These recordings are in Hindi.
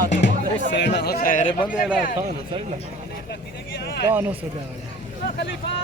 सेना खैर बंदे ना खान सड़ना कौन हो सदा खलीफा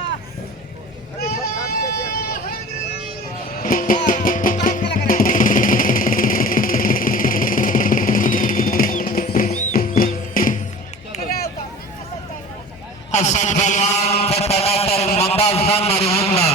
असद पहलवान फटाकर मुमताज खान मरहुमला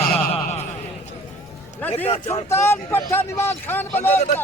नजीर सुल्तान पठान निवाज खान बलौदा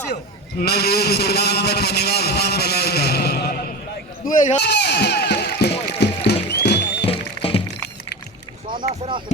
नजीर सुल्तान पठान निवाज खान बलौदा दुए सोना से रख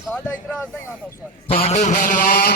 साडा इतराज नहीं आता उस पांडु पहलवान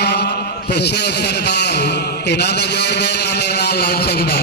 पिछले सरदार इना दा जोड़ दे नाले नाल लग सकदा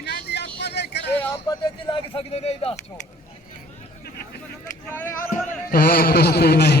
इना दी आप पर दे लग सकदे नहीं दस छोड़ कुश्ती नहीं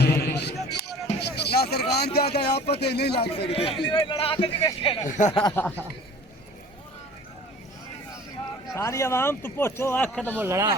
नासर खान जाता है आप पते नहीं लग सकते सारी आवाम तू पूछो आखिर में लड़ा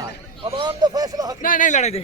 आवाम का फैसला हक नहीं लड़े दे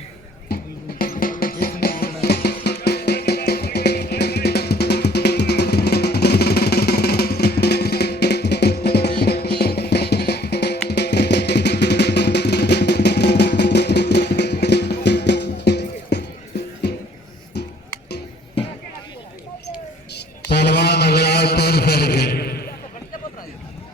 पहलवान अगला कौन फेर गए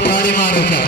तारी मारो क्या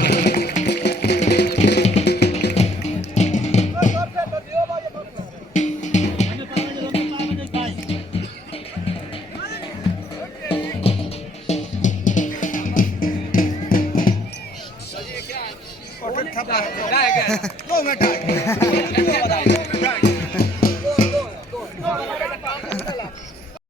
दो मिनट